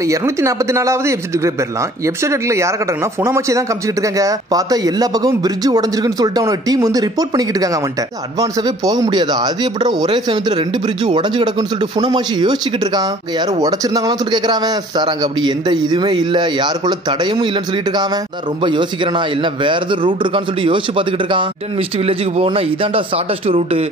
244வது எபிசோடுக்கு பேர்லாம் எபிசோட் யார கட்டாங்கன்னா ஃபுனாமாச்சி தான் காமிச்சிட்டு இருக்காங்க. பார்த்தா எல்லா பக்கமும் பிரிட்ஜ் உடைஞ்சிருக்குன்னு சொல்லிட்டு அவனோட டீம் வந்து ரிப்போர்ட் பண்ணிக்கிட்டு இருக்காங்க. அவன்கிட்ட அட்வான்ஸாவே போக முடியாது, அது எப்படி ஒரே சமயத்துல 2 பிரிட்ஜ் உடஞ்சு கிடக்குன்னு சொல்லிட்டு ஃபுனாமாச்சி யோசிச்சுக்கிட்டு இருக்கான். அங்க யாரும் உடைச்சிருந்தாங்களான்னு சொல்லி கேட்கறான். சார் அங்க அப்படி எந்த இதுவுமே இல்ல, யாருக்குள்ள தடையும் இல்லன்னு சொல்லிட்டு இருக்கான். ரொம்ப யோசிக்கிறானா இல்ல வேற எது ரூட் இருக்கான்னு சொல்லிட்டு யோசிச்சு பாத்துக்கிட்டு இருக்கான். ரிட்டர்ன் மிஸ்ட் வில்லேஜுக்கு போனா இதான்டா ஷார்டஸ்ட் ரூட்,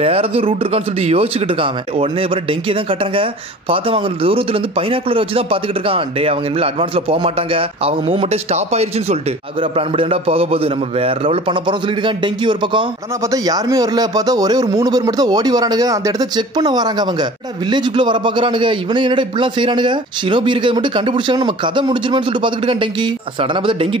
வேற எது ரூட் இருக்கான்னு சொல்லிட்டு யோசிச்சுக்கிட்டு இருக்கான். உடனே அப்புறம் டெங்கி தான் கட்டுறாங்க. பார்த்தா அவங்க தூரத்துல இருந்து பைனாக்குலர் வச்சு தான் பாத்துக்கிட்டு இருக்கான். டே அவங்க இனிமேல் அட்வான்ஸ்ல போக மாட்டாங்க, அவங்க மூவ்மெண்ட் ஸ்டாப் ஆயிருச்சுன்னு சொல்லிட்டு அகுரா பிளான் பண்ணி போக போகுது, நம்ம வேற லெவல் பண்ண போறோம் சொல்லிட்டு இருக்கான். டெங்கி ஒரு பக்கம் ஆனா பார்த்தா யாருமே வரல. பார்த்தா ஒரே ஒரு 3 பேர் மட்டும் தான் ஓடி வரானுங்க. அந்த இடத்த செக் பண்ண வராங்க. அவங்க வில்லேஜுக்குள்ள வர பாக்குறானுங்க. இவனு என்னடா இப்படிலாம் செய்யறானுங்க, ஷினோபி இருக்கிறது மட்டும் கண்டுபிடிச்சாங்க, நம்ம கதை முடிஞ்சிருமான்னு சொல்லிட்டு பாத்துக்கிட்டு இருக்கான். டெங்கி சடனா பார்த்தா டெங்கி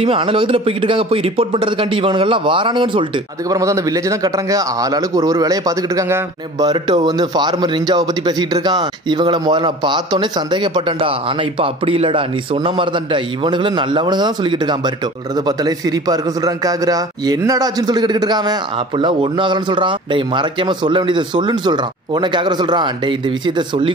டீம் அனல் வகத்துல போய்கிட்டு இருக்காங்க, போய் ரிப்போர்ட் பண்றதுக்காண்டி இவங்க எல்லாம் வரானுங்கன்னு சொல்லிட்டு. அதுக்கப்புறம் பார்த்தா அந்த வில்லேஜ் தான் கட்டுறாங்க. ஆளாளுக்கு ஒரு வேலையை பாத்துக்கிட்டு இருக்காங்க. பர்ட்டோ வந்து ஃபார்மர் நிஞ்சாவை பத்தி பேசிட்டு இருக்கான். இவங்கள முதல்ல நான் பார்த்தோன்னே சந்தேகப்பட்டேன்டா, ஆனா இப்ப அப்படி இல்லடா, நீ சொன்ன மாதிரி தான்டா, இவனுங்களும் நல்லவனுங்க தான் சொல்லிக்கிட்டு இருக்கான். பர்ட்டோ சொல்றது பார்த்தாலே சிரிப்பா இருக்குன்னு சொல்றான். காகுரா என்னடாச்சுன்னு சொல்லி கேட்டுக்கிட்டு இருக்கான். அப்படிலாம் ஒன்னாகலன்னு சொல்றான். டேய் மறைக்காம சொல்ல வேண்டியது சொல்லுன்னு சொல்றான். உன்னை காகுரா சொல்றான், டேய் இந்த விஷயத்த சொல்லி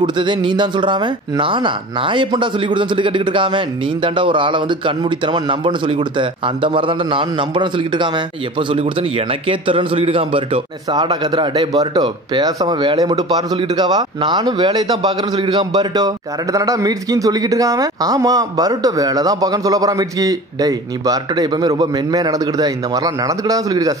கொடுத்ததே நீ தான் சொல்றான். நானா நான் எப்பண்டா சொல்லி கொடுத்தேன்னு சொல்லி கேட்டுக்கிட்டு இருக்கான். நீ தாண்டா ஒரு ஆளை வந்து கண்மூடித்தனமா நம்பன்னு சொல்லி கொடுத்த, அந்த மாதிரி தாண்டா நானும் நம்பணும்னு சொல்லிட்டு இருக்கான். எப்ப சொல்லி கொடுத்தேன்னு எனக்கே தெரியலன்னு சொல்லிட்டு இருக்கான். பர்ட்டோ சாடா கத்ரா, டே பர்ட்டோ பேசாம வேலையை மட்டும் பாருன்னு சொல்லிட்டு இருக்காவா, நானும் வேலையை தான் பாக்குறேன்னு சொல்லிட்டு இருக்கான். பர்ட்டோ கரெக்ட் தானடா மீட்ஸ்கின்னு சொல்லிக்கிட்டு இருக்கான். ஆமா பர்ட்டோ வேலை தான் பாக்கன்னு சொல்ல போறான். மீட்ஸ்கி டேய் நீ பர்ட்டோ எப்பவுமே ரொம்ப மென்மையா நடந்துக்கிட்டா, இந்த மாதிரிலாம் நடந்துக்கிட்டா சொல்லிட்டு இருக்கா.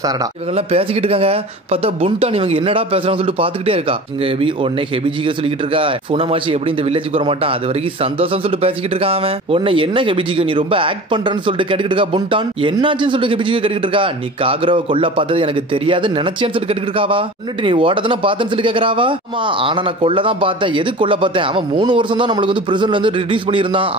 சாரடா இவங்க எல்லாம் பேசிக்கிட்டு இருக்காங்க. பார்த்தா புண்டான் இவங்க என்னடா பேசுறான்னு சொல்லிட்டு பாத்துக்கிட்டே இருக்கா. இங்க உடனே ஹெபிஜிக்கு சொல்லிக்கிட்டு இருக்கா, ஃபுனாமாச்சி எப்படி இந்த வில்லேஜுக்கு வர மாட்டான், அது வரைக்கும் சந்தோஷம் சொல்லிட்டு பேசிக்கிட்டு இருக்கான். உன்னை என்ன ஹெபிஜிக்கு நீ ரொம்ப ஆக்ட் பண்றன்னு சொல்லிட்டு கேட்டுக்கிட்டு இருக்கா. புண்டான் என்னாச்சுன்னு சொல்லிட்டு ஹெபிஜிக்கு கேட்டுக்கிட்டு இருக்கா. நீ காகுராவை கொல்ல பார்த்தது எனக்கு தெரியாது நினைச்சேன்னு சொல்லிட்டு கேட்டுக்கிட்டு இருக்காவா. வந்துட்டு நீ ஓட்டதானே பார்த்தேன்னு சொல்லி கேட்கறாவா. ஆமா ஆனா நான் கொல்ல தான் பார்த்தேன். எது கொல்ல பார்த்தேன், அவன் 3 வருஷம் தான் நம்மளுக்கு வந்து பிரிசன்ல வந்து ரிலீஸ் பண்ணியிருந்தான்,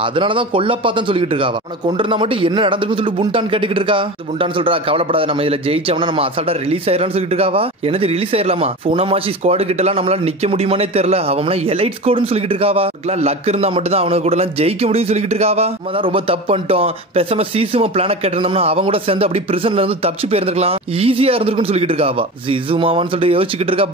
அதனாலதான் கொல்ல பார்த்தேன்னு சொல்லிட்டு இருக்காவா. அவனை கொண்டிருந்தா மட்டும் என்ன நடந்துருக்குன்னு சொல்லிட்டு புண்டான் கேட்டுக்கிட்டு இருக்கா. புண்டான் சொல்றா, கவலைப்படாத, நம்ம இதுல ஜெயிச்சவனா நம்ம அசால்ட்டா ரிலீஸ் ஆயிரலாம்னு சொல்லிட்டு இருக்காவா. என்னது ரிலீஸ் ஆயிரலாமா, ஃபுனாமாச்சி ஸ்குவாட் கிட்ட எல்லாம் நம்மளால நிக்க முடியுமானே தெரியல, அவன் எலைட் ஸ்குவாட்னு சொல்லிட்டு இருக்காவா. லக் இருந்தா மட்டும் தான் அவனுக்கு கூட எல்லாம் ஜெயிக்க முடியும் சொல்லிட்டு இருக்காவா. நம்ம தான் ரொம்ப தப்பு பண்ணிட்டோம், பேசாம சீசுமா பிளான கேட்டிருந்தோம்னா அவங்க கூட சேர்ந்து அப்படி பிரிசன்ல இருந்து தப்பிச்சு போயிருந்திருக்கலாம், ஈஸியா இருந்திருக்குன்னு சொல்லிட்டு இருக்காவா. ஜிசுமாவான்னு சொல்லிட்டு யோசிச்சுக்கிட்டு இருக்கா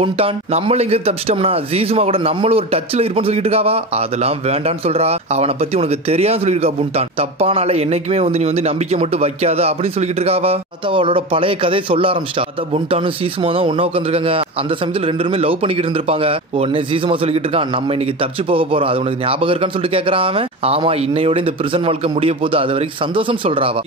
புண்டான். நம்மள இங்க தப்பிச்சிட்டோம்னா ஜிசுமா கூட நம்மளும் ஒரு டச்ல இருப்போம்னு சொல்லிட்டு இருக்காவா. அதெல்லாம் வேண்டான்னு சொல்றா. அவனை பத்தி உனக்கு தெரியாது சொல்லிட்டு இருக்கா புண்டான். தப்பானால என்னைக்குமே வந்து நீ வந்து நம்பிக்கை மட்டும் வைக்காத அப்படின்னு சொல்லிட்டு இருக்காவா. பார்த்தா அவளோட பழைய கதையை சொல்ல ஆரம்பிச்சிட்டா. பார்த்தா புண்டானும் சீசுமா தான் ஒன்னா உட்காந்துருக்காங்க. அந்த சமயத்துல 2 பேருமே லவ் பண்ணிக்கிட்டு இருந்திருப்பாங்க. உடனே சீசுமா சொல்லிக்கிட்டு இருக்கான், நம்ம இன்னைக்கு தப்பிச்சு போக போறோம், அது உனக்கு ஞாபகம் இருக்கான்னு சொல்லிட்டு கேட்கறான். ஆமா இன்னையோட இந்த பிரிசன் வாழ்க்கை முடிய போது, அது வரைக்கும் சந்தோஷம் சொல்றாவா.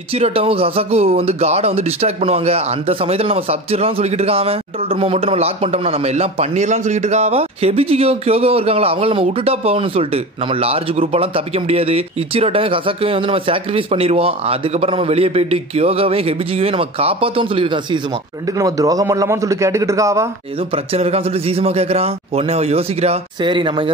இச்சிரோட்டாவும் ஹசாக்கு வந்து காடை வந்து டிஸ்ட்ராக்ட் பண்ணுவாங்க. அந்த சமயத்துல நம்ம சப்ச்சிடலாம் சொல்லிட்டு இருக்கான். கண்ட்ரோல் ரூம் மட்டும் நம்ம லாக் பண்ணிட்டோம்னா நம்ம எல்லாம் பண்ணிடலாம் சொல்லிட்டு இருக்காவா. ஹெபிஜிகோ கியோகோ இருக்காங்களா, அவங்க நம்ம விட்டுட்டா போகணும்னு சொல்லிட்டு நம்ம லார்ஜ் குரூப் எல்லாம் தப்பிக்க முடியாது. இச்சிரோட்டாவும் ஹசாக்கையும் வந்து நம்ம சாக்ரிஃபைஸ் பண்ணிடுவோம், அதுக்கப்புறம் நம்ம வெளியே போயிட்டு கியோகோவையும் ஹெபிஜிகோவையும் நம்ம காப்பாத்தோம்னு சொல்லியிருக்கான் சீசுமா. ரெண்டுக்கு நம்ம துரோகம் பண்ணலாமான்னு சொல்லிட்டு கேட்டுக்கிட்டு இருக்காவா. எதுவும் பிரச்சனை இருக்கான்னு சொல்லிட்டு சீசுமா கேட்கறான். உடனே அவ யோசிக்கிறா, சரி நம்ம இங்க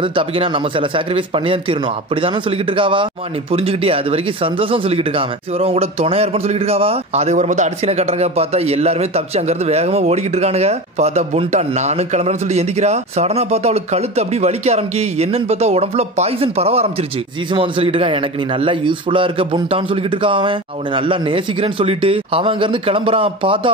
இருந்து தப்பிக்கணும், நம்ம சில சாக்ரிஃபைஸ் பண்ணி தான் தீரணும் அப்படிதானே சொல்லிக்கிட்டு இருக்காவா. நீ புரிஞ்சுக்கிட்டே அது வரைக்கும் சந்தோஷம் சொல்லிக்கிட்டு இருக்காங்க. சிவரம் கூட துணையா இருப்பான்னு சொல்லிட்டு இருக்காவா. அது ஒரு மாதிரி அடிச்சின கட்டுறாங்க. பார்த்தா எல்லாருமே தப்பிச்சு அங்க இருந்து வேகமா ஓடிக்கிட்டு இருக்கானுங்க. பார்த்தா புண்டா நானும் கிளம்புறேன்னு சொல்லி எந்திக்கிறா. சடனா பார்த்தா அவளுக்கு கழுத்து அப்படி வலிக்க ஆரம்பிக்கி. என்னன்னு பார்த்தா உடம்புல பாய்சன் பரவ ஆரம்பிச்சிருச்சு. சீசுமா வந்து சொல்லிட்டு இருக்கான், எனக்கு நீ நல்லா யூஸ்ஃபுல்லா இருக்க புண்டான்னு சொல்லிட்டு இருக்கான். அவனை நல்லா நேசிக்கிறேன்னு சொல்லிட்டு அவன் அங்க இருந்து கிளம்புறான். பார்த்தா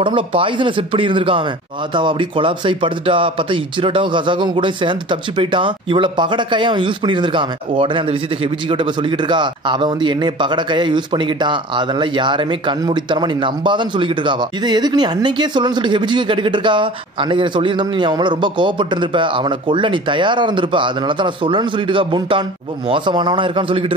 உடம்புல பாய்சனை செட் பண்ணி இருந்திருக்கான். அவன் பார்த்தா அப்படி கொலாப்ஸ் ஆகி படுத்துட்டா. பார்த்தா இச்சிரோட்டாவும் ஹசாக்கும் கூட சேர்ந்து தப்பிச்சு போயிட்டான். இவளை பகடக்காயா அவன் யூஸ் பண்ணி இருந்திருக்கான். உடனே அந்த விஷயத்தை ஹெபிஜி கிட்ட சொல்லிக்கிட்டு இருக்கா. அவன் வந்து என்னைய பகடக்காயா யூஸ் பண்ணிக்கிட்டான், அதனால யாருமே கண்மூடித்தனமா நீ நம்பாதான் சொல்லிக்கிட்டு இருக்காவா. இதை எதுக்கு நீ அன்னைக்கே சொல்லணும்னு சொல்லி ஹெபிஜிக்கு கேட்டுக்கிட்டு இருக்கா. அன்னைக்கு சொல்லியிருந்தோம் நீ அவன் ரொம்ப கோவப்பட்டு இருந்திருப்ப, அவனை கொல்ல நீ தயாரா இருந்திருப்ப, அதனால தான் நான் சொல்லணும்னு சொல்லிட்டு இருக்கா. புண்டான் ரொம்ப மோசமானவனா இருக்கான்னு சொல்லிக்கிட்டு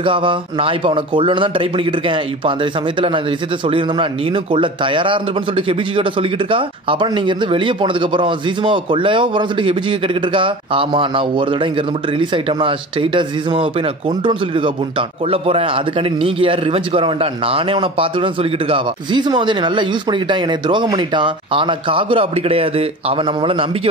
இருக்காவா. நான் இப்ப அவனை கொல்லணும் தான் ட்ரை பண்ணிக்கிட்டு இருக்கேன். இப்ப அந்த சமயத்துல நான் இந்த விஷயத்த சொல்லியிருந்தோம்னா நீனும் கொல்ல தயாரா இருந்திருப்பேன்னு சொல்லிட்டு ஹெபிஜி கிட்ட சொல்லிக்கிட்டு இருக்கா. அப்புறம் நீங்க இருந்து வெளியே போனதுக்கு அப்புறம் ஜிசுமாவை கொல்லையோ போறோம்னு சொல்லிட்டு ஹெபிஜிக்கு கேட்டுக்கிட்டு இருக்கா. ஆமா நான் ஒரு தடவை இங்க இருந்து மட்டும் ரிலீஸ் ஆயிட்டோம்னா ஸ்ட்ரெயிட்டா ஜிசுமாவை போய் நான் கொன்றுன்னு சொல்லிட்டு இருக்கா. புண்டான் கொல்ல போறேன், அதுக்காண்டி நீங்க யாரும் ரிவெஞ்சுக்கு வர வேண்டாம், நானே அவனை பார்த்துக்கிட்டு சொல்லிக்கிட்டு இருக்காவா. ஜிசுமா வந்து என்ன நல்லா யூஸ் பண்ணிக்கிட்டான், என்னை துரோகம் பண்ணிட்டான். ஆனா காகுரா அப்படி கிடையாது, அவன் நம்ம மேல நம்பிக்கை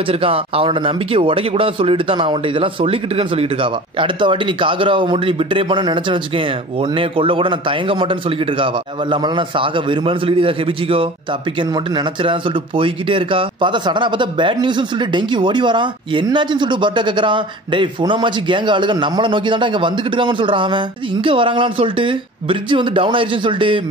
வச்சிருக்கான், அவனோட நம்பிக்கையை உடைக்க கூடாது சொல்லிட்டு தான் நான் அவன்கிட்ட இதெல்லாம் சொல்லிக்கிட்டு இருக்கேன்னு சொல்லிட்டு இருக்காவா. அடுத்த வாட்டி நீ காகுராவை மட்டும் நீ பிட்ரே பண்ண நினைச்சேன்னு வச்சுக்கேன், உன்னே கொல்ல கூட நான் தயங்க மாட்டேன்னு சொல்லிக்கிட்டு இருக்காவா. இல்லாமல நான் சாக விரும்புறேன்னு சொல்லிட்டு இருக்கா. ஹெபிஜிகோ தப்பிக்கன்னு மட்டும் நினைச்சிடான்னு சொல்லிட்டு போய்கிட்டே இருக்கா. பார்த்தா சடனா பார்த்தா பேட் நியூஸ் சொல்லிட்டு டெங்கி ஓடி வரான். என்னாச்சுன்னு சொல்லிட்டு பர்ட்டா கேட்கறான். டேய் ஃபுனாமாச்சி கேங்க ஆளுங்க நம்மள நோக்கி தான் இங்க வந்துகிட்டு இருக்காங்கன்னு சொல்றான். அவன் இங்க வராங்களான்னு சொல்லிட்டு பிரிட்ஜ் வந்து டவுன் ஆயிருச்சுன்னு சொல்லிட்டு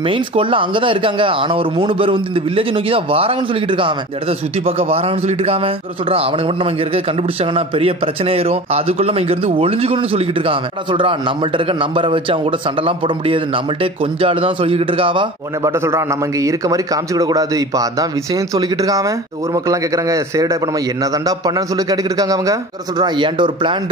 மெயின் ஸ்குவாட்ல அங்கதான் இருக்காங்க. ஆனா ஒரு 3 பேர் வந்து இந்த வில்லேஜ் நோக்கி தான் வராங்கன்னு சொல்லிட்டு இருக்கான். இந்த இடத்த சுத்தி பார்க்க வராங்கன்னு சொல்லிட்டு இருக்கான். சொல்றான் அவனுக்கு மட்டும் நம்ம இங்க இருக்க கண்டுபிடிச்சாங்கன்னா பெரிய பிரச்சனை ஆயிரும், அதுக்குள்ள நம்ம இங்க இருந்து ஒளிஞ்சுக்கணும்னு சொல்லிட்டு இருக்கான். சொல்றான் நம்மள்ட்ட இருக்க நம்பரை வச்சு அவங்க கூட சண்டைலாம் போட முடியாது, நம்மள்ட்டே கொஞ்சம் ஆளு தான் சொல்லிக்கிட்டு இருக்காவா. உடனே பாட்ட சொல்றான் நம்ம இங்க இருக்க மாதிரி காமிச்சுக்கிட கூடாது, இப்ப அதான் விஷயம் சொல்லிக்கிட்டு இருக்காங்க. ஊர் மக்கள் எல்லாம் கேக்குறாங்க சரிடா இப்ப நம்ம என்னதான்டா பண்ணு சொல்லி கேட்டுக்கிட்டு இருக்காங்க. அவங்க சொல்றான் என்கிட்ட ஒரு பிளான்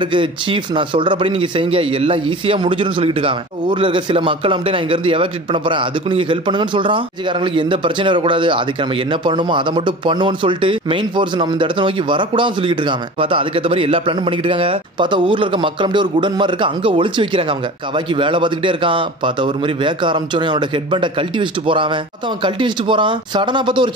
இருக்கு சீஃப், நான் சொல்றபடி நீங்க செய்யுங்க, எல்லாம் ஈஸியா முடிஞ்சிடும் சொல்லிட்டு இருக்காங்க. ஊர்ல இருக்க சில மக்கள் அப்படியே நான் இங்க இருந்து எவாக்யூட் பண்ண போறேன், அதுக்கு நீங்க ஹெல்ப் பண்ணுங்கன்னு சொல்றான். காரங்களுக்கு எந்த பிரச்சனையும் வரக்கூடாது, அதுக்கு நம்ம என்ன பண்ணணுமோ அதை மட்டும் பண்ணுவோம்னு சொல்லிட்டு மெயின் ஃபோர்ஸ் நம்ம இந்த இடத்த நோக்கி வரக்கூடாதுன்னு சொல்லிட்டு இருக்காங்க. பார்த்தா அதுக்கேற்ற மாதிரி எல்லா பிளானும் பண்ணிட்டு இருக்காங்க. பார்த்தா ஊர்ல இருக்க மக்கள் அப்படியே ஒரு குடன் மாதிரி இருக்கு, அங்க ஒளிச்சு வைக்கிறாங்க. அவங்க கவாக்கி வேலை பார்த்துக்கிட்டே இருக்கான். பார்த்தா ஒரு மாதிரி வேக்க ஆரம்பிச்சோன்னே அவனோட ஹெட் பேண்டை கழட்டி வச்சுட்டு போறான். பார்த்தா அவன் கழட்டி வச்சுட்டு போறான். சடனா பார்த்தா ஒரு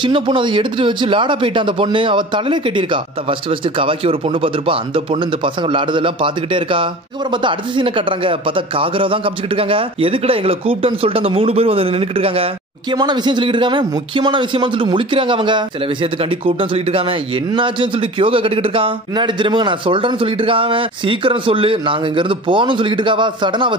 சின்ன பொண்ணு அதை எடுத்துட்டு வச்சு லாடா போயிட்டு அந்த பொண்ணு அவ தலையில கட்டியிருக்கா. ஃபர்ஸ்ட் கவாக்கி ஒரு பொண்ணு பார்த்திருப்பா, அந்த பொண்ணு இந்த பசங்க விளையாடுதெல்லாம் பாத்துக்கிட்டே இருக்கா. அதுக்கப்புறம் பார்த்தா அடுத்த சீனை கட்டுறாங்க. பார்த்தா காகரா தான் காமிச்சிட்டு இருக்காங்க. எதுக்குடா எங்களை கூப்பிட்டேன்னு சொல்லிட்டு அந்த 3 பேரும் வந்து நின்னுக்கிட்டு இருக்காங்க. முக்கியமான விஷயம் சொல்லிட்டு இருக்காங்க, முக்கியமான விஷயமா சொல்லிட்டு முழிக்கிறாங்க. அவங்க சில விஷயத்துக்காண்டி கூப்பிட்டேன்னு சொல்லிட்டு இருக்காங்க. என்னாச்சுன்னு சொல்லிட்டு கியோகா கட்டிக்கிட்டு இருக்கான். பின்னாடி திரும்ப நான் சொல்றேன்னு சொல்லிட்டு இருக்காங்க. சீக்கிரம் சொல்லு, நாங்க இங்க இருந்து போகணும்னு சொல்லிட்டு இருக்காவா. சடனா அவ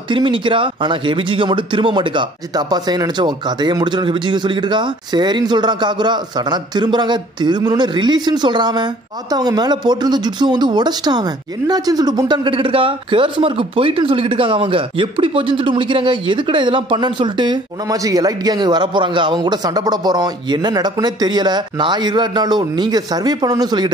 திரும்பி நிக்கிறா. ஆனா ஹெபிஜிகோ மட்டும் திரும்ப மாட்டுக்கா. தப்பா செய்ய நினைச்ச உன் கதையை முடிச்சிடும் ஹெபிஜிகோ சொல்லிட்டு இருக்கா. சரின்னு சொல்றான் காகுரா. சடனா திரும்புறாங்க. திரும்பணும்னு ரிலீஸ்ன்னு சொல்றான். பார்த்தா அவங்க மேல போட்டிருந்த ஜுட்ஸு வந்து உடைச்சிட்டான். என்னாச்சுன்னு சொல்லிட்டு புண்டான் கட்டிக்கிட்டு இருக்கா. கேர்ஸ் மார்க்கு போயிட்டுன்னு சொல்லிட்டு இருக்காங்க. அவங்க எப்படி போச்சுன்னு சொல்லிட்டு முழிக்கிறாங்க. எதுக்குடா இதெல்லாம் பண்ணன்னு சொல்லிட்டு உனமாச்சு எலைட் கேங் வர போறாங்க, அவங்க கூட சண்டை போட போறோம், என்ன நடக்கும்னே தெரியல, நான் இல்லாட்டினாலும் நீங்க சர்வே பண்ணணும்னு சொல்லிட்டு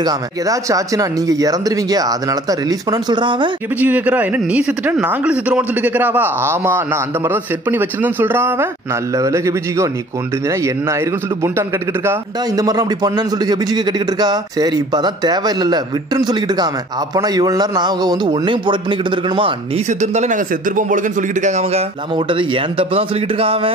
இருக்காங்க. ஏதாச்சும் ஆச்சுன்னா நீங்க இறந்துருவீங்க, அதனால தான் ரிலீஸ் பண்ணணும்னு சொல்றான். எபிஜி கேக்குறா என்ன நீ செத்துட்ட நாங்களும் செத்துருவோம்னு சொல்லிட்டு கேக்குறாவா. ஆமா நான் அந்த மாதிரி தான் செட் பண்ணி வச்சிருந்தேன்னு சொல்றான். நல்ல வேலை ஹெபிஜிகோ, நீ கொண்டிருந்தீங்கன்னா என்ன ஆயிருக்குன்னு சொல்லிட்டு புண்டான் கட்டிக்கிட்டு இருக்கா. இந்த மாதிரி அப்படி பண்ணன்னு சொல்லிட்டு ஹெபிஜிகோ கட்டிக்கிட்டு இருக்கா. சரி இப்பதான் தேவையில்லை விட்டுன்னு சொல்லிட்டு இருக்காங்க. அப்பனா இவ்வளவு நேரம் நான் அவங்க வந்து ஒன்னையும் ப்ரொடெக்ட் பண்ணிக்கிட்டு இருக்கணுமா, நீ செத்து இருந்தாலே நாங்க செத்துருப்போம் போலுக்குன்னு சொல்லிட்டு இருக்காங்க. அவங்க நாம விட்டது ஏன் தப்பு தான் சொல்லிட்டு இருக்காங்க.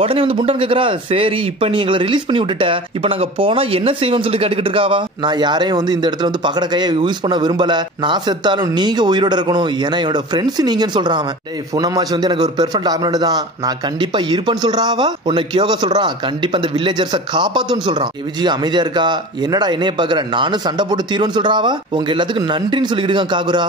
உடனே வந்து புண்டான் கேக்குறா சரி இப்ப நீ எங்களை ரிலீஸ் பண்ணி விட்டுட்ட, இப்ப நாங்க போனா என்ன செய்வோம்னு சொல்லி கேட்டுக்கிட்டு இருக்காவா. நான் யாரையும் வந்து இந்த இடத்துல வந்து பக்கட கையை யூஸ் பண்ண விரும்பல, நான் செத்தாலும் நீங்க உயிரோட இருக்கணும், ஏன்னா என்னோட ஃப்ரெண்ட்ஸ் நீங்கன்னு சொல்றான். டேய் ஃபுனமாச்சு வந்து எனக்கு ஒரு பெர்ஃபெக்ட் ஆர்மனட் தான், நான் கண்டிப்பா இருப்பேன்னு சொல்றாவா. உன்னை கியோகா சொல்றான் கண்டிப்பா அந்த வில்லேஜர்ஸை காப்பாத்துன்னு சொல்றான். விஜய் அமைதியா இருக்கா. என்னடா என்னைய பாக்குற, நானும் சண்டை போட்டு தீர்வுன்னு சொல்றாவா. உங்க எல்லாத்துக்கும் நன்றின்னு சொல்லிட்டு இருக்கான் காகுரா.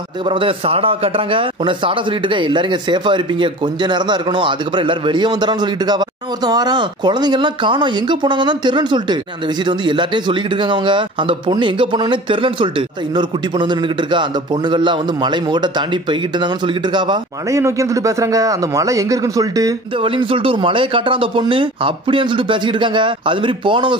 அதுக்கப்புறம் சாடா கட்டுறாங்க. உன்னை சாடா சொல்லிட்டு இருக்க எல்லாரும் இங்க சேஃபா இருப்பீங்க, கொஞ்ச நேரம் தான் இருக்கணும், அதுக்கப்புறம் எல்லாரும் வெளியே வந்துறான்னு சொல்லிட்டு இருக்காவா. ஒருத்தன் வாரான், குழந்தைங்க எல்லாம் காணோம், எங்க போனாங்க தான் தெரியலன்னு சொல்லிட்டு அந்த விஷயத்தை வந்து எல்லாத்தையும் சொல்லிக்கிட்டு இருக்காங்க. அவங்க அந்த பொண்ணு எங்க போனாங்கன்னு தெரியலன்னு சொல்லிட்டு இன்னொரு குட்டி பொண்ணு வந்து நின்னுட்டு இருக்கா. அந்த பொண்ணுகள்லாம் வந்து மலை முகத்தை தாண்டி போய்கிட்டு இருந்தாங்கன்னு சொல்லிட்டு இருக்காவா. மலையை நோக்கின்னு சொல்லிட்டு பேசுறாங்க. அந்த மலை எங்க இருக்குன்னு சொல்லிட்டு இந்த வழின்னு சொல்லிட்டு ஒரு மலையை காட்டுறான் அந்த பொண்ணு. அப்படின்னு சொல்லிட்டு பேசிக்கிட்டு இருக்காங்க. அது மாதிரி போனவங்க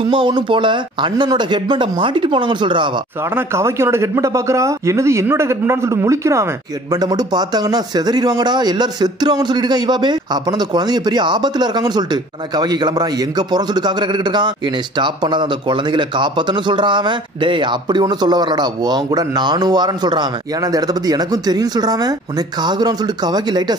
சும்மா ஒண்ணும் போல அண்ணனோட ஹெட்பேண்டை மாட்டிட்டு போனாங்கன்னு சொல்றாவா. சடனா கவக்கியோட ஹெட்பேண்டை பாக்குறா. என்னது என்னோட ஹெட்பேண்டான்னு சொல்லிட்டு முழிக்கிறான். ஹெட்பேண்டை மட்டும் பார்த்தாங்கன்னா செதறிடுவாங்கடா, எல்லாரும் செத்துருவாங்கன்னு சொல்லிட்டு இருக்கான் இவாபே. அப்ப அந்த குழந்தைங்க பெரிய ஆபத்துல இருக்காங்கன்னு சொல்லிட்டு கவக்கி கிளம்புறான். எங்க போறோம்னு சொல்லிட்டு காக்குற கேட்டுக்கிட்டு இருக்கான். என்னை ஸ்டாப் பண்ணாத அந்த குழந்தைகளை காப்பாத்தணும்னு சொல்றான் அவன். டேய் அப்படி ஒன்னும் சொல்ல வரலடா, உன் கூட நானும் வாரன்னு சொல்றான் அவன். ஏன்னா அந்த இடத்த பத்தி எனக்கும் தெரியும் சொல்றான். உன்னை காகுறான்னு சொல்லிட்டு கவாக்கி லைட்டா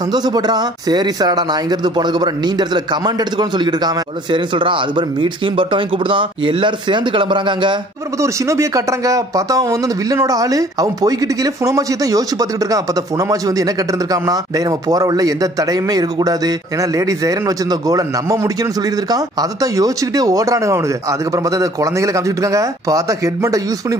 சந்தோஷப்படுறான். சரி சாரடா நான் இங்க இருந்து போனதுக்கு அப்புறம் நீ இந்த இடத்துல கமாண்ட் எடுத்துக்கோன்னு சொல்லிட்டு இருக்கான். சரின்னு சொல்றான். அதுக்கப்புறம் மீட் ஸ்கீம் பட்டவையும் கூப்பிடுதான். எல்லாரும் சேர்ந்து கிளம்புறாங்க. அங்க அப்புறம் ஒரு ஷினோபியை கட்டுறாங்க. பார்த்தா அவன் வந்து அந்த வில்லனோட ஆளு. அவன் போய்கிட்டு கீழே ஃபுனமாச்சி தான் யோசிச்சு பார்த்துக்கிட்டு இருக்கான். பார்த்தா ஃபுனமாச்சி வந்து என்ன கட்டு இருந்திருக்கான்னா, டேய் நம்ம போற உள்ள எந்த தடையுமே இருக்க கூடாது, ஏன்னா லேடி ஜெயரன் வச்சிருந்த கோலை நம்ம முடிக்கணும்னு சொல்லி இருக்கான். அதான் யோசிச்சுக்கிட்டே ஓடுறானுங்க அவனுக்கு. அதுக்கப்புறம் பார்த்தா குழந்தைகளை காமிச்சிட்டு இருக்காங்க. பார்த்தா ஹெட்பேண்டை யூஸ் பண்ணி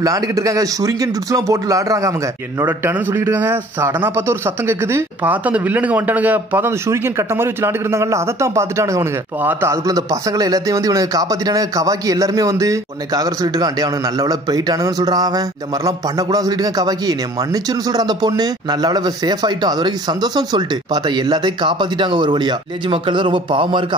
விளையாண்டுக்கிட்டு இருக்காங்க. ஷூரிங்கன் ஜுட்ஸ் எல்லாம் போட்டு விளையாடுறாங்க. அவங்க என்னோட டர்ன் சொல்லிட்டு இருக்காங்க. சடனா பார்த்தா ஒரு சத்தம் கேக்குது. பார்த்தா அந்த வில்லனுக்கு வந்துட்டானுங்க. பார்த்தா அந்த ஷூரிங்கன் கட்ட மாதிரி வச்சு விளையாண்டுக்கிட்டு இருந்தாங்கல்ல, அதைத்தான் பார்த்துட்டானுங்க அவனுக்கு. பார்த்தா அதுக்குள்ள அந்த பசங்களை எல்லாத்தையும் வந்து இவனுக்கு காப்பாத்திட்டானுங்க. கவாக்கி எல்லாருமே வந்து உன்னைக்காக சொல்லிட்டு இருக்கான். டே அவனுக்கு நல்ல வேலை போயிட்டானுங்கன்னு சொல்றான். அவன் இந்த மாதிரிலாம் பண்ணக்கூடாது சொல்லிட்டு இருக்கான். கவாக்கி என்னை மன்னிச்சுன்னு சொல்றான். அந்த பொண்ணு நல்ல வேலை சேஃப் ஆயிட்டோம், அது வரைக்கும் சந்தோஷம் சொல்லிட்டு பார்த்தா எல்லாத்தையும் காப்பாத்திட்டாங்க ஒரு வழியா. வில்லேஜ் மக்கள் தான் ரொம்ப பாவமா இருக்கு,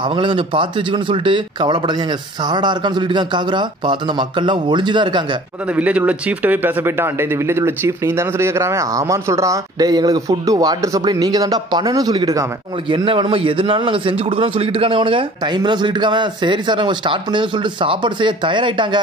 அவங்களும் கொஞ்சம் பார்த்து வச்சுக்கணும்னு சொல்லிட்டு கவலைப்படாதீங்க சாடா இருக்கான்னு சொல்லிட்டு இருக்காங்க காகுரா. பார்த்து அந்த மக்கள் எல்லாம் ஒளிஞ்சுதான் இருக்காங்க. அந்த வில்லேஜில் உள்ள சீஃப்டவே பேச போயிட்டான். இந்த வில்லேஜ் உள்ள சீஃப் நீ தானே சொல்லி கேட்கறான். ஆமான்னு சொல்றான். டே எங்களுக்கு ஃபுட்டு வாட்டர் சப்ளை நீங்க தான்டா பண்ணணும்னு சொல்லிட்டு இருக்காங்க. உங்களுக்கு என்ன வேணுமோ எதுனாலும் நாங்க செஞ்சு கொடுக்குறோம்னு சொல்லிட்டு இருக்காங்க. அவனுங்க டைம் எல்லாம் சொல்லிட்டு இருக்காங்க. சரி சார் நாங்க ஸ்டார்ட் பண்ணி சொல்லிட்டு சாப்பாடு செய்ய தயாராயிட்டாங்க.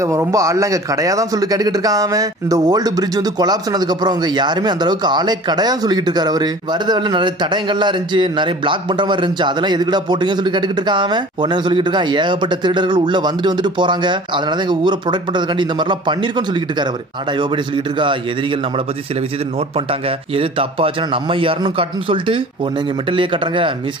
ரொம்ப ஆள்லாம் இங்க கடையாதான் சொல்லிட்டு கேட்டுக்கிட்டு இருக்காங்க. இந்த ஓல்டு பிரிட்ஜ் வந்து கொலாப்ஸ் ஆனதுக்கு அப்புறம் அங்க யாருமே அந்த அளவுக்கு ஆளே கடையான்னு சொல்லிட்டு இருக்காரு. அவரு வருத வேலை நிறைய தடயங்கள்லாம் இருந்துச்சு, நிறைய பிளாக் பண்ற மாதிரி இருந்துச்சு, அதெல்லாம் எதுக்குடா போட்டீங்கன்னு சொல்லி கேட்டுக்கிட்டு இருக்காங்க. உடனே சொல்லிட்டு இருக்கான் ஏகப்பட்ட திருடர்கள் உள்ள வந்துட்டு போறாங்க, அதனால எங்க ஊரை ப்ரொடெக்ட் பண்றதுக்காண்டி இந்த மாதிரிலாம் பண்ணிருக்கோம்னு சொல்லிட்டு இருக்காரு அவரு. ஆடா யோபடி சொல்லிட்டு இருக்கா எதிரிகள் நம்மளை பத்தி சில விஷயத்தை நோட் பண்ணிட்டாங்க, எது தப்பாச்சுன்னா நம்ம யாருன்னு காட்டுன்னு சொல்லிட்டு உடனே இங்க மெட்டல்லையே கட்டுறாங்க. மிஸ்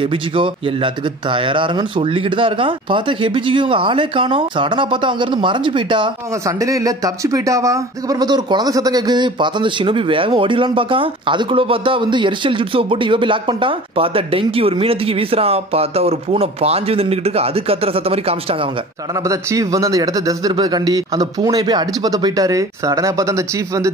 ஹெபிஜிகோ எல்லாத்துக்கும் தயாராருங்கன்னு சொல்லிக்கிட்டு தான் இருக்கான். பார்த்தா ஹெபிஜிகோ உங்க ஆளே காணோம். சடனா பார்த்தா அங்க இருந்து மறைஞ்சு போயிட்டா. அவங்க சண்டையிலே இல்ல தப்பிச்சு போயிட்டாவா. அதுக்கப்புறம் பார்த்தா ஒரு குழந்தை சத்தம் கேக்குது. பார்த்தா அந்த ஷினோபி வேகமா ஓடிடலான்னு பார்க்கான். அதுக்குள்ள பார்த்தா வந்து எரிச்சல் ஜுட்ஸோ போட்டு இவ போய் லாக் பண்ணிட்டான். பார்த்தா டெங்கி ஒரு மீனத்துக்கு வீசுறான். பார்த்தா ஒரு பூனை பாஞ்சு வந்து நின்னுகிட்டு இருக்கு. அது கத்துற சத்த மாதிரி காமிச்சிட்டாங்க அவங்க. சடனா பார்த்தா சீஃப் வந்து அந்த இடத்த திசை திருப்பது கண்டி அந்த பூனை போய் அடிச்சு பார்த்து போயிட்டாரு. சடனா பார்த்தா அந்த சீஃப் வந்து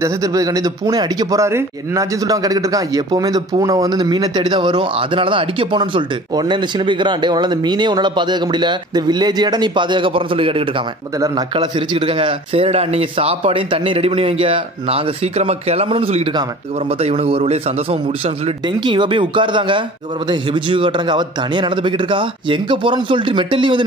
திசை திருப்பது கண்டி இந்த பூனை அடிக்க போறாரு. என்னாச்சுன்னு சொல்லிட்டு அவன் கேட்டுக்கிட்டு இருக்கான். எப்பவுமே இந்த பூனை வந்து இந்த மீனை தேடி தான் வரும், அதனாலதான் அடிக்க போனோம்னு சொல்லிட்டு உடனே இந்த சின்ன பைக்கிறான். டே உன்னால இந்த மீனே உன்னால பாதுகாக்க முடியல, இந்த வில்லேஜ் நீ பாதுகாக்க போறன்னு சொல்லி கேட்டுக்கிட்டு இருக்காங்க. எல்லாரும் நக்கலா சிரிச்சுக்கிட்டு இருக்காங்க. சரிடா நீங்க சாப்பாடையும் தண்ணி ரெடி பண்ணி வைங்க, நாங்க சீக்கிரமா கிளம்பணும்னு சொல்லிட்டு இருக்காங்க. அதுக்கப்புறம் பார்த்தா இவனுக்கு ஒரு வழியே சந்தோஷமா முடிச்சான்னு சொல்லி டெங்கி இவ போய் உட்காருதாங்க. அதுக்கப்புறம் பார்த்தா ஹெபிஜி காட்டுறாங்க. அவ தனியா நடந்து போய்கிட்டு இருக்கா. எங்க போறன்னு சொல்லிட்டு மெட்டல்லி வந்து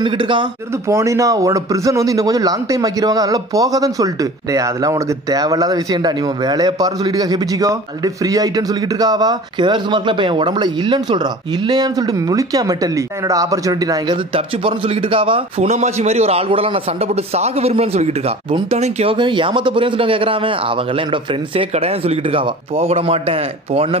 நின்னுகிட்டு இருக்கான். இருந்து போனீங்கன்னா உன்னோட பிரிசன் வந்து இன்னும் கொஞ்சம் லாங் டைம் ஆக்கிடுவாங்க, அதனால போகாதன்னு சொல்லிட்டு. டே அதெல்லாம் உனக்கு தேவையில்லாத விஷயம்டா, நீ வேலையை பாருன்னு சொல்லிட்டு இருக்கா. ஹெபிஜிகோ ஆல்ரெடி ஃப்ரீ ஆயிட்டேன்னு சொல்லிட்டு இருக்காவா. கேர்ஸ் மார்க்ல இப்ப என் உடம்புல இல்லன்னு சொல்றா. இல்லையான்னு சொல்லிட்டு முழிக்கா மெட்டல்லி. என்னோட ஆப்பர்ச்சுனிட்டி, நான் எங்க தப்பிச்சு போறேன்னு சொல்லிட்டு இருக்காவா. புனமாச்சி மாதிரி ஒரு ஆள் கூட நான் சண்டை போட்டு சாக விரும்பலன்னு சொல்லிட்டு இருக்கா. புண்டானே கேட்க ஏமாத்த போறேன்னு சொல்லிட்டு கேக்குறான். அவங்க எல்லாம் என்னோட ஃப்ரெண்ட்ஸே கிடையாது சொல்லிட்டு இருக்காவா. போக கூட மாட்டேன், போனா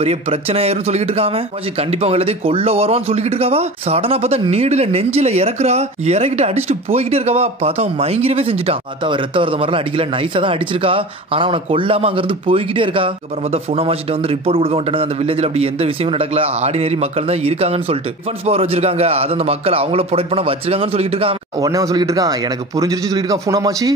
பெரிய பிரச்சனை ஆயிரும் சொல்லிட்டு இருக்காம. கண்டிப்பா அவங்க எல்லாத்தையும் கொல்ல வருவான்னு சொல்லிட்டு இருக்காவா. சடனா பார்த்தா நீடுல நெஞ்சில இறக்குறா. இறக்கிட்டு அடிச்சுட்டு போய்கிட்டே இருக்கவா. பார்த்தா அவன் மயங்கிரவே செஞ்சுட்டான். பார்த்தா அவன் ரத்த வரத மாதிரிலாம் அடிக்கல, நைஸா தான் அடிச்சிருக்கா. ஆனா அவனை கொல்லாம அங்க இருந்து போய்கிட்டே இருக்கா. அப்புறம் பார்த்தா புனமாச்சிட்டு வந்து ரிப்போர்ட் கொடுக்க மாட்டாங்க. அந்த வில்லேஜ்ல அப்படி எந்த விஷயமும் நடக்கல, ஆர்டினரி மக்கள் தான் இருக்காங்கன்னு சொல்லிட்டு டிஃபென்ஸ் பவர் வச்சிருக்காங்க. அது அந்த மக்கள் அவங்கள ப்ரொடெக்ட் பண்ண வச்சிருக்காங்கன்னு சொல்லிட்டு இருக்கான். உடனே சொல்லிட்டு இருக்கான் எனக்கு புரிஞ்சிருச்சு சொல்லிட்டு இருக்கான் புனமாச்சி.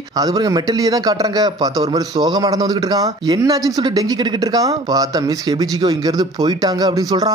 அது பிறகு மெட்டல்லியே தான் காட்டுறாங்க. பார்த்தா ஒரு மாதிரி சோகமா நடந்து வந்துகிட்டு இருக்கான். என்னாச்சுன்னு சொல்லிட்டு டெங்கி கேட்டுக்கிட்டு இருக்கான். பார்த்தா மிஸ் ஹெபிஜிகோ இங்க இருந்து போயிட்டாங்க அப்படின்னு சொல்றான்.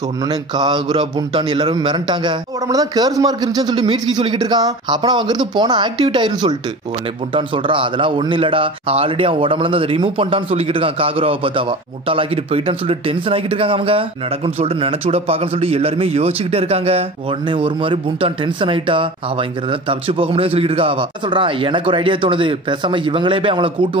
சொன்னே காகுரா புண்டான் எல்லாரும் மிரண்டாங்க. உடம்புல தான் கேர்ஸ் மார்க் இருந்துச்சுன்னு சொல்லிட்டு மீட்ஸ்கி சொல்லிட்டு இருக்கான். அப்புறம் அவங்க இருந்து போனா ஆக்டிவேட் ஆயிருன்னு சொல்லிட்டு உடனே புண்டான் சொல்றான் அதெல்லாம் ஒண்ணு இல்லடா, ஆல்ரெடி அவன் உடம்புல இருந்து அதை ரிமூவ் பண்ணிட்டான்னு சொல்லிட்டு இருக்கான். காகுராவை பார்த்தாவா முட்டாளாக்கிட்டு போயிட்டான்னு சொல்லிட்டு டென்ஷன் ஆகிட்டு இருக்காங்க. அவங்க நடக்கும்னு சொல்லிட்டு நினைச்சு கூட பாக்கன்னு சொல்லிட்டு எல்லாருமே யோசிச்சுக்கிட்டே இருக்காங்க. உடனே ஒரு மாதிரி புண்டான் டென்ஷன் ஆயிட்டா. அவங்கிறத தப்பிச்சு போக முடியாது சொல்லிட்டு இருக்கா. அவ சொல்றான் எனக்கு ஒரு ஐடியா தோணுது, பேசாம இவங்களே போய் அவங்கள கூட்டு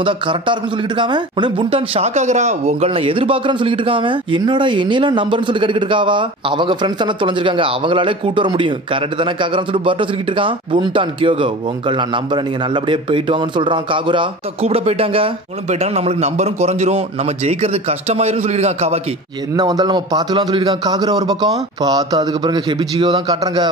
வந்தா கரெக்டா இருக்குன்னு சொல்லிட்டு இருக்காம. உடனே புண்டான் ஷாக் ஆகுறா. உங்களை நான் எதிர்பார்க்கறேன்னு சொல்லிட்டு இருக்காம. என்னடா என்னையெல்லாம் நம்பர்னு சொல்லி கேட்டுக்கிட்டு இருக்காவா. அவங்க ஃப்ரெண்ட்ஸ் தானே தொலைஞ்சிருக்காங்க, அவங்களாலே கூட்டு வர முடியும், கரெக்ட் தானே காகுரான்னு சொல்லிட்டு பர்ட்டோ சொல்லிட்டு இருக்கான். புண்டான் கியோகோ உங்களை நான் நம்புறேன், நீங்க நல்லபடியா போயிட்டு வாங்கன்னு சொல்றான். காகுரா கூப்பிட போயிட்டாங்க. அவங்களும் போயிட்டாங்க. நம்மளுக்கு நம்பரும் குறைஞ்சிரும், நம்ம ஜெயிக்கிறது கஷ்டமாயிரும் சொல்லிருக்கான் காவாக்கி. என்ன வந்தாலும் நம்ம பாத்துக்கலாம் சொல்லிருக்கான் காகுரா ஒரு பக்கம். பார்த்தா அதுக்கு பிறகு ஹெபிஜிகோ தான் காட்டுறாங்க.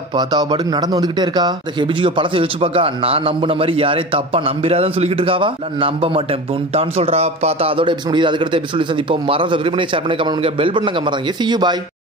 பார்த்தா பாட்டுக்கு நடந்து வந்துகிட்டே இருக்கா. அந்த ஹெபிஜிகோ பழசை யோசிச்சு பார்க்கா. நான் நம்பின மாதிரி யாரையும் தப்பா நம்பிராதன்னு சொல்லிட்டு இருக்காவா. நம்ப மாட்டேன் புண்டான்னு சொல்றா. பார்த்தா அதோட எபிசோட் முடியுது. அதுக்கடுத்த எபிசோட் சந்திப்போம். மரம் சப்ஸ்கிரைப் பண்ணி ஷேர் பண்ணி கமெண்ட் பண்ணுங்க. பெல் பட்டனை மறந்துங்க. See you bye.